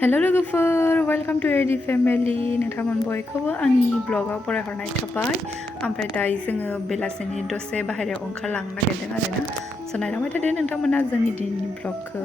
Hello' लोगोफोर welcome to adfamily नोंथांमोन बयखौबो आंनि ब्लगाव बरायहरनाय थाबाय ओमफ्राय दायो जोङो बेलासिनि दसे बाहेरायाव ओंखारलांनो नागिरदों आरोना स' नायलांबाय थादो नोंथांमोना जोंनि दिनैनि ब्लगखौ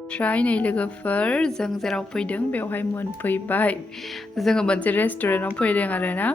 ओमफ्राय नै लोगोफोर जों जेराव फैदों बेवहाय मोनफैबाय जोङो मोनसे रेस्टुरेन्टाव फैदों आरोना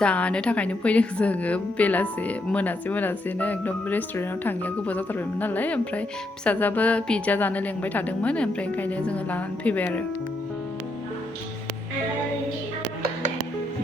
जानो थाखायनो फैदों जोङो बेलासे मोनासेनो एकदम रेस्टुरेन्टाव थांनाया गोबाव जाथारबायमोन नालाय ओमफ्राय फिसाजाबो पिज्जा जानो लेंबाय थादोंमोन ओमफ्राय ओंखायनो जोङो लानानै फैबाय आरो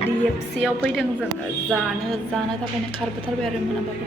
DFCआव फैदों जोङो जानो थाखायनो खारबोथारबाय आरो मोनाबाबो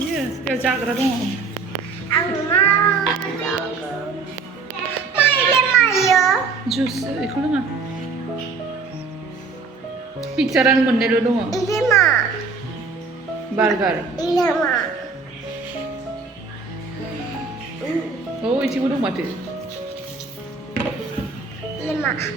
Iya, jaga dong. Jus, ikhlas nggak? Bicaraan bener dong. Burger. Oh, isi dong mati.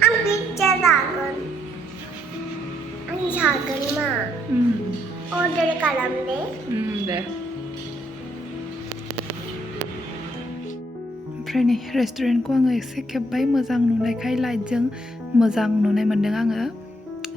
Ang bicaraan. Ang jagan mah. Order kalam deh. Deh. ओमफ्राय नै रेस्टुरेन्टखौ आङो एसे खेब्बाय मोजां नुनायखाय लाइटजों मोजां नुनाय मोन्दों आङो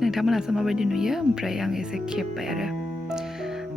नोंथांमोनासो माबायदि नुयो ओमफ्राय आं एसे खेब्बाय आरो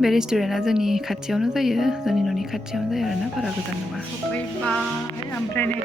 बे रेस्टुरेन्टआ जोंनि खाथियावनो जायो जोंनि न'नि खाथियावनो जायो आरोना बारा गोजान नङा सफैबाय ओमफ्राय नै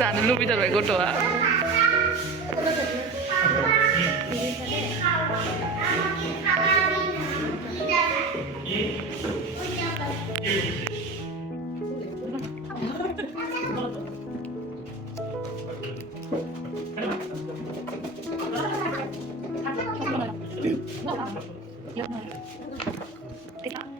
जानो लुबैथारबाय गथ'आ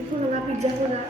Itu nggak pijak nggak?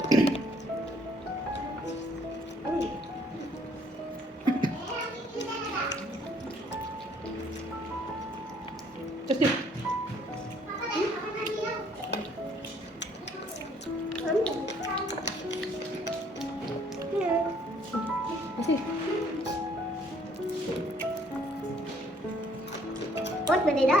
Buat beda.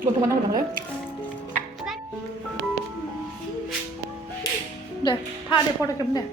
Buat kemana udah nggak? Udah, ada foto kem deh.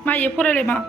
Ma, iya farayle ma.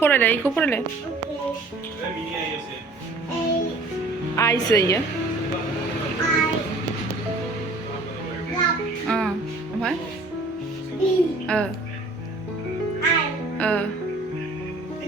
Farayle, iko farayle. I say ya. Apa? B.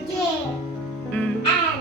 J. N.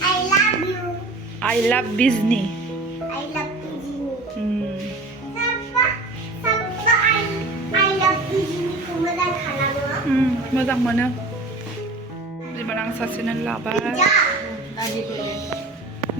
I love you. I love Disney. I love Disney. Sapa I love Disney kemudian kalah Moजां मोनो बिमानां सासेनो लाबाय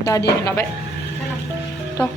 दादिनो लाबाय थ'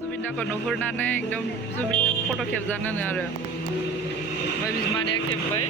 जुबिनदाखौ नुहुरनानै एकदम जुबिनजों फट' खेबजानो आरो ओमफ्राय बिमानिया खेबबाय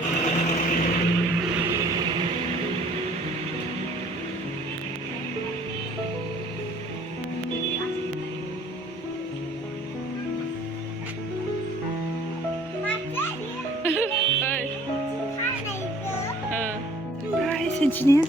Hai, sini ya.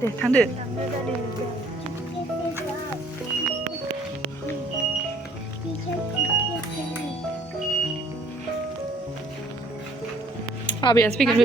Deh, थांदो. Abi, ya speak dulu.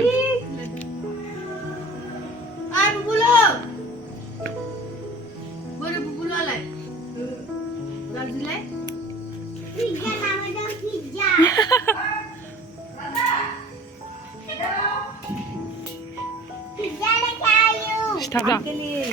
Ay, bubulo. Boleh bubulo lah. Gak bisa lah. Pizza nama dong pizza. Pizza lah kayu. Tabii. आपके लिए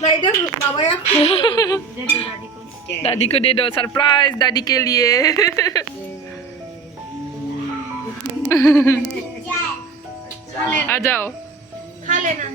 Lại được bảo vệ không? दादी को दे दो सरप्राइज दादी के लिए आ जाओ Khá lên ăn.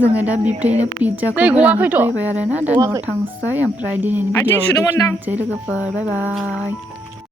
जोङो दा बिबथैनो पिज्जाखौ होनानै फैबाय आरो ना दा न'आव थांसै ओमफ्राय दिनैनि भिडिअ'आव बेखिनिसै लोगोफोर बाय बाय